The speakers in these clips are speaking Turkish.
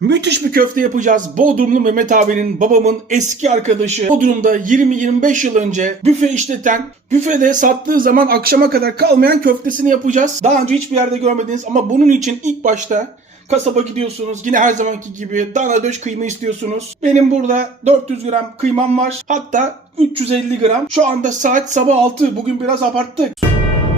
Müthiş bir köfte yapacağız. Bodrumlu Mehmet abinin, babamın eski arkadaşı. Bodrum'da 20-25 yıl önce büfe işleten, büfede sattığı zaman akşama kadar kalmayan köftesini yapacağız. Daha önce hiçbir yerde görmediniz ama bunun için ilk başta kasaba gidiyorsunuz. Yine her zamanki gibi dana döş kıyma istiyorsunuz. Benim burada 400 gram kıymam var. Hatta 350 gram. Şu anda saat sabah 6. Bugün biraz abarttık.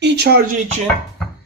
İç harcı için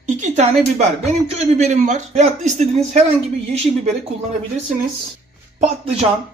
2 tane biber. Benim köy biberim var. Veyahut da istediğiniz herhangi bir yeşil biberi kullanabilirsiniz. Patlıcan.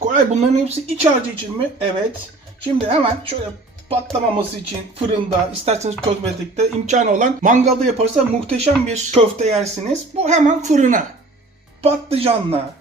Koray, bunların hepsi iç harcı için mi? Evet. Şimdi hemen şöyle patlamaması için fırında, isterseniz kozmetikte imkanı olan mangalda yaparsa muhteşem bir köfte yersiniz. Bu hemen fırına. Patlıcanla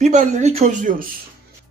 biberleri közlüyoruz.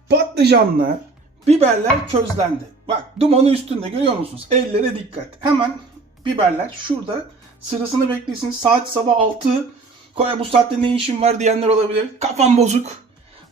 Patlıcanla biberler közlendi. Bak, dumanı üstünde, görüyor musunuz? Ellere dikkat. Hemen biberler şurada sırasını beklesin. Saat sabah 6. Koray, bu saatte ne işim var diyenler olabilir. Kafam bozuk.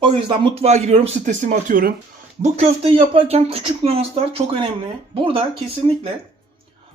O yüzden mutfağa giriyorum, stresimi atıyorum. Bu köfteyi yaparken küçük nüanslar çok önemli. Burada kesinlikle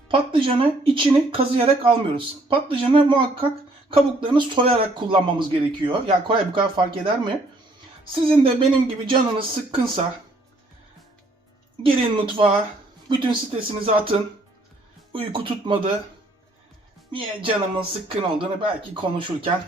patlıcanı içini kazıyarak almıyoruz. Patlıcanı muhakkak kabuklarını soyarak kullanmamız gerekiyor. Ya Koray, bu kadar fark eder mi? Sizin de benim gibi canınız sıkkınsa girin mutfağa, bütün stresinizi atın. Uyku tutmadı. Niye canımın sıkkın olduğunu belki konuşurken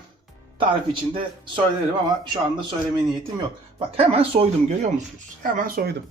tarif içinde söylerim ama şu anda söyleme niyetim yok. Bak, hemen soydum, görüyor musunuz? Hemen soydum.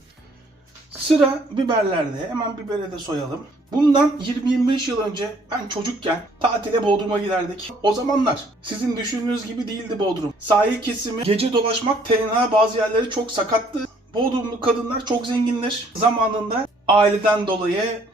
Sıra biberlerde. Hemen biberi de soyalım. Bundan 20-25 yıl önce ben çocukken tatile Bodrum'a giderdik. O zamanlar sizin düşündüğünüz gibi değildi Bodrum. Sahil kesimi, gece dolaşmak, tenha, bazı yerleri çok sakattı. Bodrumlu kadınlar çok zengindir. Zamanında aileden dolayı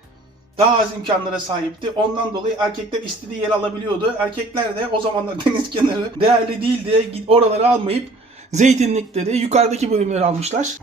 daha az imkanlara sahipti. Ondan dolayı erkekler istediği yeri alabiliyordu. Erkekler de o zamanlar deniz kenarı değerli değil diye oraları almayıp zeytinlikleri, yukarıdaki bölümleri almışlar.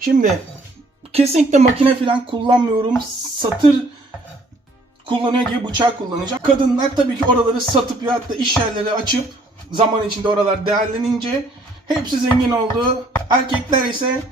Şimdi kesinlikle makine falan kullanmıyorum. Satır kullanıyor gibi bıçak kullanacağım. Kadınlar tabii ki oraları satıp ya da iş yerleri açıp zaman içinde oralar değerlenince hepsi zengin oldu. Erkekler ise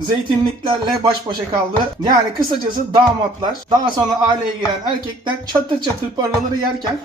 zeytinliklerle baş başa kaldı. Yani kısacası damatlar, daha sonra aileye giren erkekler çatır çatır paraları yerken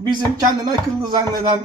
bizim kendini akıllı zanneden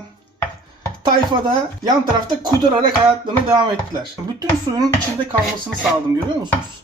tayfada yan tarafta kudurarak hayatlarına devam ettiler. Bütün suyun içinde kalmasını sağladım, görüyor musunuz?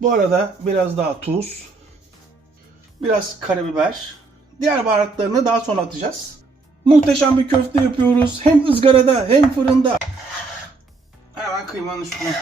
Bu arada biraz daha tuz, biraz karabiber, diğer baharatlarını daha sonra atacağız. Muhteşem bir köfte yapıyoruz. Hem ızgarada hem fırında. Hemen kıymanın üstüne.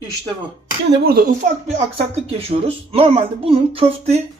İşte bu. Şimdi burada ufak bir aksaklık yaşıyoruz. Normalde bunun köfte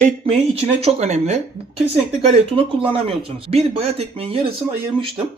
ekmeği içine çok önemli. Kesinlikle galeta unu kullanamıyorsunuz. Bir bayat ekmeğin yarısını ayırmıştım.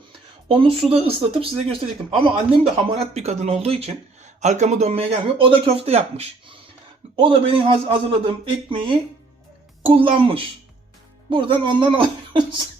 Onu suda ıslatıp size gösterecektim. Ama annem de hamarat bir kadın olduğu için arkamı dönmeye gelmiyor. O da köfte yapmış. O da benim hazırladığım ekmeği kullanmış. Buradan ondan alıyoruz.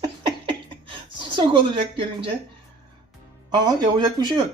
Çok olacak görünce. Ama yapacak bir şey yok.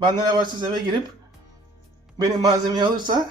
Benden evvel siz eve girip benim malzemeyi alırsa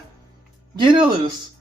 geri alırız.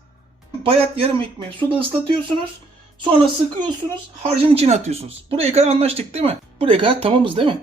Bayat yarım ekmeği suda ıslatıyorsunuz. Sonra sıkıyorsunuz. Harcın içine atıyorsunuz. Buraya kadar anlaştık değil mi? Buraya kadar tamamız değil mi?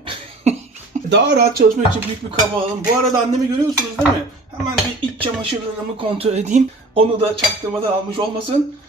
Daha rahat çalışmak için büyük bir kaba alalım. Bu arada annemi görüyorsunuz değil mi? Hemen bir iç çamaşırlarımı kontrol edeyim. Onu da çaktırmadan almış olmasın.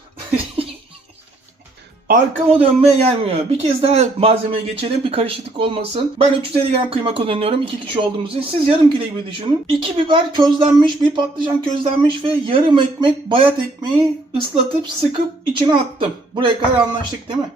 Arkama dönmeye gelmiyor. Bir kez daha malzemeye geçelim. Bir karışıklık olmasın. Ben 350 gram kıyma kullanıyorum. 2 kişi olduğumuz için. Siz yarım kilo gibi düşünün. 2 biber közlenmiş, bir patlıcan közlenmiş ve yarım ekmek bayat ekmeği ıslatıp sıkıp içine attım. Buraya kadar anlaştık değil mi?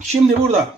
Şimdi burada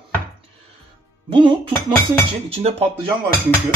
bunu tutması için içinde patlıcan var çünkü.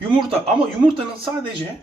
Yumurta, ama yumurtanın sadece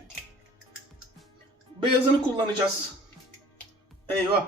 beyazını kullanacağız. Eyvah.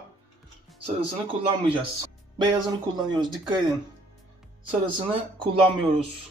Sarısını kullanmayacağız. Beyazını kullanıyoruz. Dikkat edin. Sarısını kullanmıyoruz.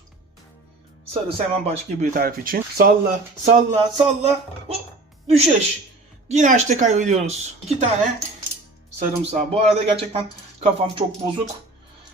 Sarısı hemen başka bir tarif için. Salla, salla, salla. Düşeş. Yine haşta kaybediyoruz. 2 tane sarımsağı. Bu arada gerçekten kafam çok bozuk.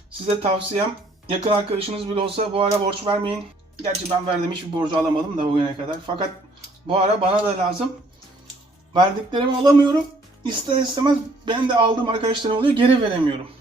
Size tavsiyem, yakın arkadaşınız bile olsa bu ara borç vermeyin. Gerçi ben verdim, hiçbir borcu alamadım da bugüne kadar. Fakat bu ara bana da lazım. Verdiklerimi alamıyorum. İster istemez ben de aldığım arkadaşlarım oluyor, geri veremiyorum.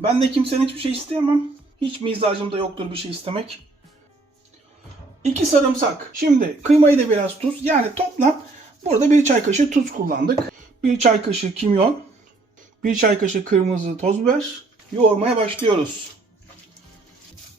Ben de kimsenin hiçbir şey isteyemem. Hiç mizacımda yoktur bir şey istemek. 2 sarımsak. Şimdi kıymayı da biraz tuz. Yani toplam burada 1 çay kaşığı tuz kullandık. 1 çay kaşığı kimyon. 1 çay kaşığı kırmızı toz biber. Yoğurmaya başlıyoruz.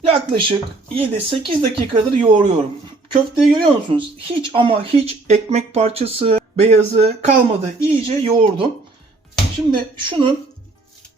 Yaklaşık 7-8 dakikadır yoğuruyorum. Köfteyi görüyor musunuz? Hiç ama hiç ekmek parçası, beyazı kalmadı. İyice yoğurdum. Şimdi şunun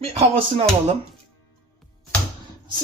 bir havasını alalım.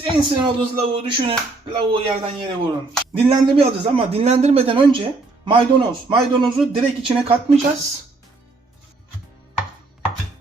En sinir olduğunuz lavuğu düşünün. Lavuğu yerden yere vurun. Dinlendirme alacağız ama dinlendirmeden önce maydanoz. Maydanozu direkt içine katmayacağız.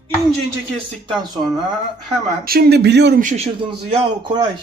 İnce ince kestikten sonra hemen. Şimdi biliyorum şaşırdığınızı. Ya Koray,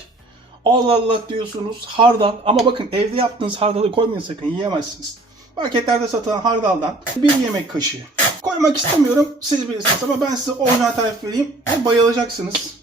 Allah Allah diyorsunuz, hardal. Ama bakın, evde yaptığınız hardalı koymayın sakın, yiyemezsiniz. Marketlerde satılan hardaldan 1 yemek kaşığı. Koymak istemiyorum, siz bilirsiniz ama ben size orijinal tarif vereyim. Bayılacaksınız.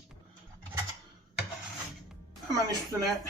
Hemen üstüne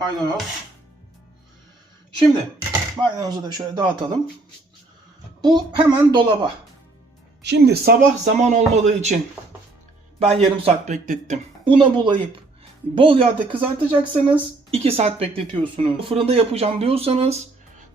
maydanoz. Şimdi maydanozu da şöyle dağıtalım. Bu hemen dolaba. Şimdi sabah zaman olmadığı için ben yarım saat beklettim. Una bulayıp bol yağda kızartacaksınız. 2 saat bekletiyorsunuz. Fırında yapacağım diyorsanız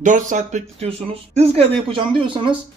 4 saat bekletiyorsunuz. Izgarada yapacağım diyorsanız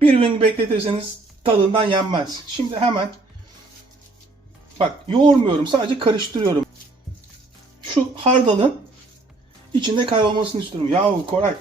1 gün bekletirseniz tadından yenmez. Şimdi hemen bak, yoğurmuyorum, sadece karıştırıyorum. Şu hardalın içinde kaybolmasını istiyorum. Yahu Koray,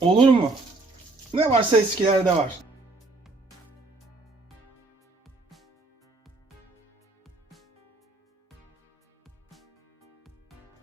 olur mu? Ne varsa eskilerde var.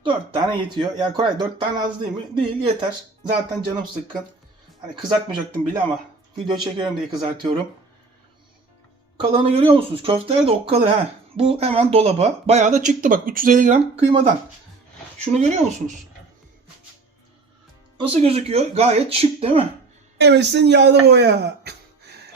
Dört tane yetiyor. Ya Koray, 4 tane az değil mi? Değil, yeter. Zaten canım sıkkın. Hani kızartmayacaktım bile ama video çekiyorum diye kızartıyorum. Kalanı görüyor musunuz? Köfteler de okkalı ha. Bu hemen dolaba. Bayağı da çıktı bak, 350 gram kıymadan. Şunu görüyor musunuz? Nasıl gözüküyor? Gayet şık değil mi? Emesin yağlı boya.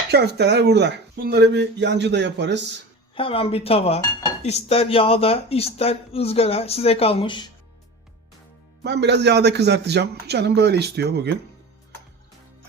Köfteler burada. Bunları bir yancıda yaparız. Hemen bir tava. İster yağda, ister ızgara, size kalmış. Ben biraz yağda kızartacağım. Canım böyle istiyor bugün.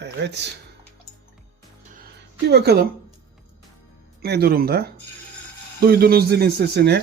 Evet. Bir bakalım ne durumda. Duydunuz zilin sesini.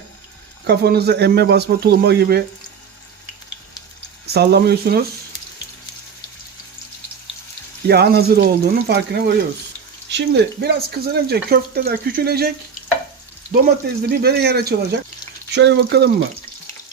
Kafanızı emme basma tuluma gibi sallamıyorsunuz. Yağın hazır olduğunun farkına varıyoruz. Şimdi biraz kızarınca köfteler küçülecek. Domatesli bibere yer açılacak. Şöyle bakalım mı?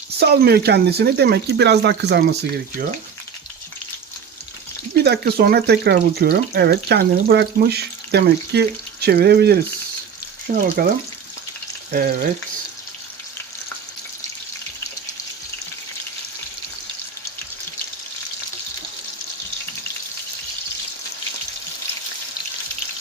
Salmıyor kendisini. Demek ki biraz daha kızarması gerekiyor. 1 dakika sonra tekrar bakıyorum. Evet, kendini bırakmış. Demek ki çevirebiliriz. Şuna bakalım. Evet.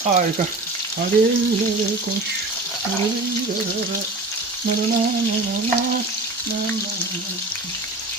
Harika. Hadi ileri koş.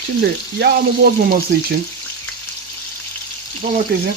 Şimdi yağımı bozmaması için domatesin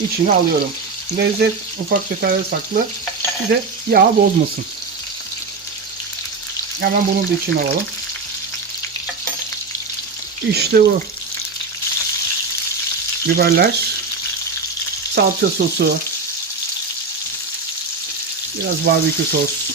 içine alıyorum. Lezzet ufak detaylara saklı. Bir de yağ bozmasın. Hemen bunun da içine alalım. İşte bu. Biberler, salça sosu, biraz barbekü sos.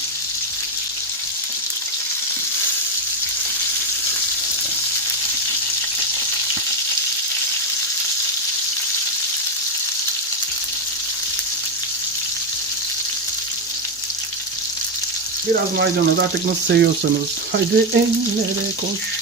Biraz maydanoz, artık nasıl seviyorsanız. Haydi ellere koş.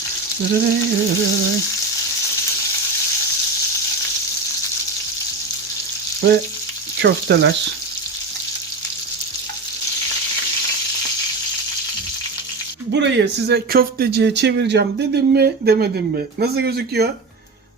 Ve köfteler. Burayı size köfteciye çevireceğim dedim mi demedim mi? Nasıl gözüküyor?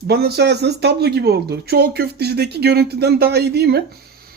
Bana sorarsanız tablo gibi oldu. Çoğu köftecideki görüntüden daha iyi değil mi?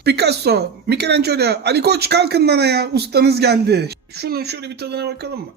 Picasso, Michelangelo, Ali Koç, kalkın lan ayağa, ustanız geldi. Şunun şöyle bir tadına bakalım mı?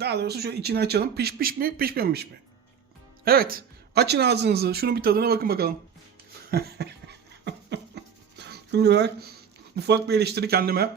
Daha doğrusu şöyle içini açalım. Pişmiş mi, pişmemiş mi? Evet, açın ağzınızı. Şunun bir tadına bakın bakalım. Şimdi olarak ufak bir eleştiri kendime.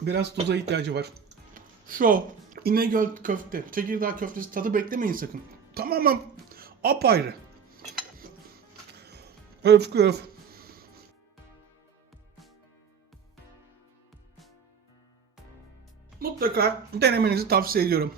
Biraz tuza ihtiyacı var. Şu İnegöl köfte, Tekirdağ köftesi tadı beklemeyin sakın. Tamamen apayrı. Öf öf. Mutlaka denemenizi tavsiye ediyorum.